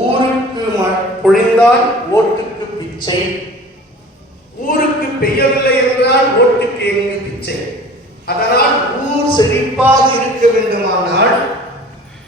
ஊருக்கு பொழிந்தால் ஓட்டுக்கு பிச்சை, ஊருக்கு பெய்யவில்லை என்றால் ஓட்டுக்கு எங்கு பிச்சை. அதனால் ஊர் செழிப்பாக இருக்க வேண்டுமானால்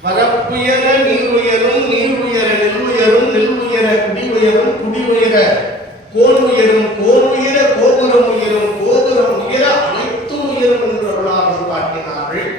வரப்புயர நீர் உயரும், நீர் உயர நெல் உயரும், நெல் உயர குடி உயரும், குடி உயர கோன் உயரும், கோன் உயர கோபுரம் உயரும், கோபுரம் உயர அனைத்தும் உயரும் என்று அருளாக காட்டினார்கள்.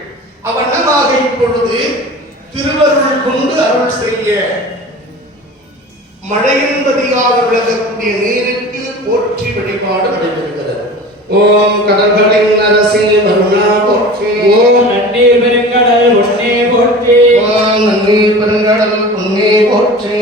அவண்ணமாக இப்பொழுது திருவருள் கொண்டு அருள் செய்ய மழையின்பதியாக விளங்கக்கூடிய நீருக்கு போற்றி வழிபாடு நடைபெறுகிறது. ஓம் கடல்களின் அரசே வருணா போற்றி, ஓம் நன்னீர் பெருங்கடல் பொன்னே போற்றி, ஓம் நன்னீர் பெருங்கடல் பொன்னே போற்றி,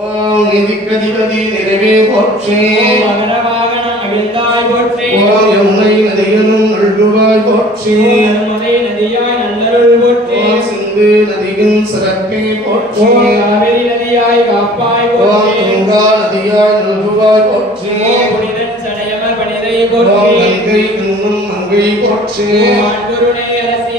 ஓம் நிதிக்கதிபதி நிறைவே போற்றி, ஓம் மகர வாகனம் அவிழ்ந்தாய் போற்றி, ஓம் யமுனை நதியினும் நல்குவாய் போற்றி, ஓம் யமுனை நதியாய் நல்லருள் போற்றி, ஓம் சிந்து நதியின் சிறப்பே போற்றி, ஓம் காவிரி நதியாய் காப்பாய் போற்றி, ஓம் கங்கா நதியாய் நல்குவாய் போற்றி, ஓம் புனிதன் சடையமர் பணிதை ஓம் போற்றி, கங்கை என்னும் மங்கை போற்றி, ஓம் ஆண்குருணை அரசி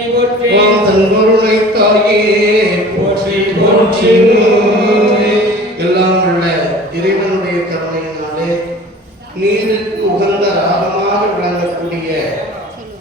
போற்றி, ஓம் தன்குருணை தாயே போற்றி போற்றி. எல்லாம் உள்ள இறைவனுடைய கருணையினாலே நீருக்கு உகந்த ராகமாக விளங்கக்கூடிய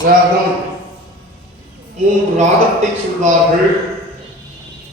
ராகம் 3 ராகத்தை சொல்வார்கள்.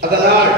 அதனால்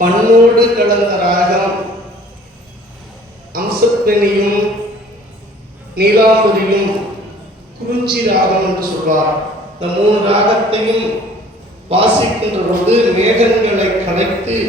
பண்ணோடு கலந்த ராகம் அம்சத்தனியும் நீலாம்பரியும் குறிஞ்சி ராகம் என்று சொல்வார். இந்த 3 ராகத்தையும் வாசிக்கின்ற போது மேகங்களை கலைத்து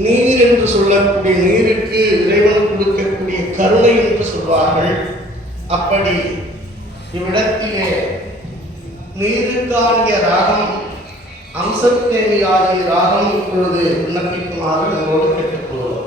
நீர் என்று சொல்லக்கூடிய நீருக்கு இறைவன் கொடுக்கக்கூடிய கருணை என்று சொல்வார்கள். அப்படி இவ்விடத்திலே நீருக்காகிய ராகம் அம்சத்தேனியாகிய ராகம் இப்பொழுது விண்ணப்பிக்குமாறு நம்மோடு கேட்டுக்கொள்வோம்.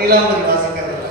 நீலாம்பரி வாசிக்கிறதுல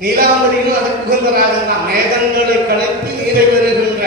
நீலாம்பரியும் அதுக்கு உகந்த ராகம் தான். மேகங்களை கலைத்து நீரை பெறுகின்ற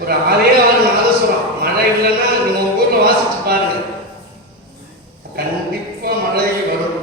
ஒரு 6 நாதசுரம். மழை இல்லைன்னா நீங்க உங்க ஊர்ல வாசிச்சு பாருங்க, கண்டிப்பா மழை வரும்.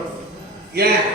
ஏன்?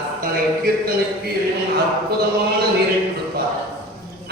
அத்தனை கீர்த்தனைக்கு இறைவன் அற்புதமான நீரை கொடுப்பார்.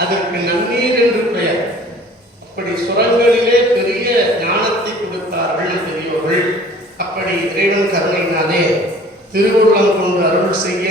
அதற்கு நன்னீர் என்று பெயர். அப்படி சுரங்களிலே பெரிய ஞானத்தை கொடுத்தார்கள் பெரியோர்கள். அப்படி இறைவன் கருணையினாலே திருவுள்ளம் கொண்டு அருள் செய்ய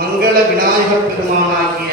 மங்கள விநாயகப் பெருமானாகிய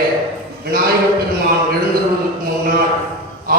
விநாயகப் பெருமான் எழுந்தருவதற்கு முன்னால்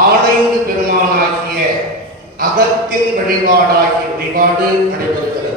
ஆணைந்து பெருமானாகிய அகத்தின் வழிபாடாகிய வழிபாடு நடைபெறுகிறது.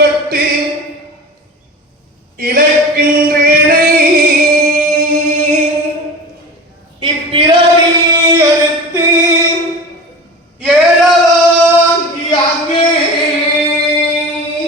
பற்றி இழைக்கின்றேனை இப்பிறவி அறுத்து ஏழவாங்கி அங்கே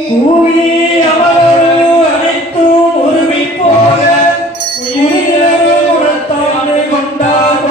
கூவி அமரர்கள் அனைத்தும் உருவி போக உயிரிழரும் உணர்த்தானை கொண்டார்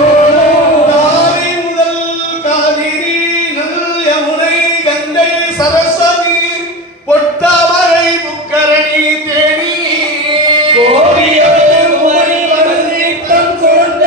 தாரை முதல் காவிரி நல் யமுனை கங்கை சரஸ்வதி பொட்டாமரை புக்கரணி தேடி கோரியது மணி வருநீட்டம் கொண்ட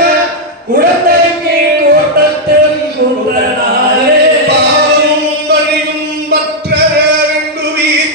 குழந்தைக்கு ஓட்டத்தில் குன்றனாலே பாவம் வழியும் பற்ற வேண்டுவீர்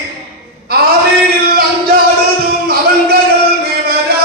ஆவினில் அஞ்சாடுதும் அவன்கள் விவரா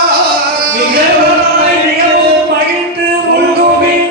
நிகழ்வனாய் மிகவும் மகிழ்ந்து முழுகுவின்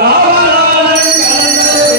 காவலாளன் கலந்தது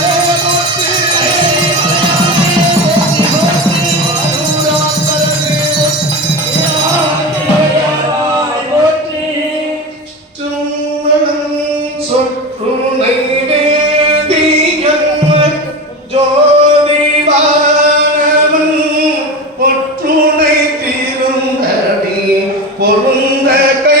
பொருந்த கை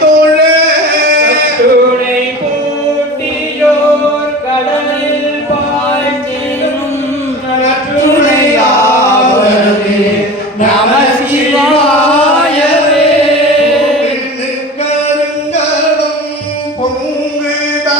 தோழ துணை பூட்டியோர் கடலில் பாய்ச்சிடும் நற்றுணையாவது நம சிவாயவே. கருங்கடம் பொங்குதானரை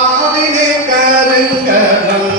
ஆவினே கருங்கடம்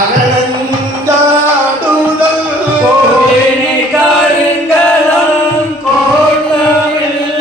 அரணஞ்சாடுதல் கோவினை கருங்கலம் கோட்டமில்லரே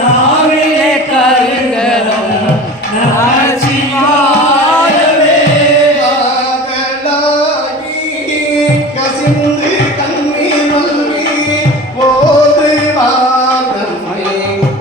நாவினை கருங்கலம் நம சிவாயவே. ஆகலாகி கசிந்து கண்ணீர் மல்கி போது வாதமை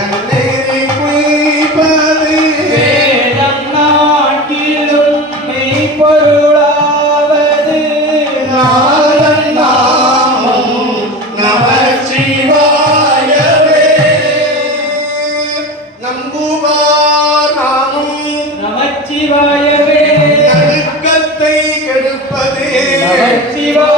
அன்னேரை குய்ப்பது வேதம் நாட்டிலும் மெய்ப்பொருள்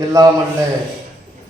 எல்லாமல்ல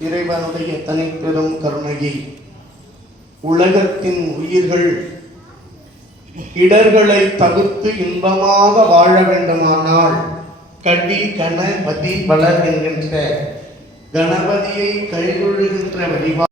இறைவனுடைய தனிப்பெரும் கருணையை உலகத்தின் உயிர்கள் இடர்களை தவிர்த்து இன்பமாக வாழ வேண்டுமானால் கடி கணபதி பலர் என்கின்ற கணபதியை கைகொள்ளுகின்ற வழிபாடு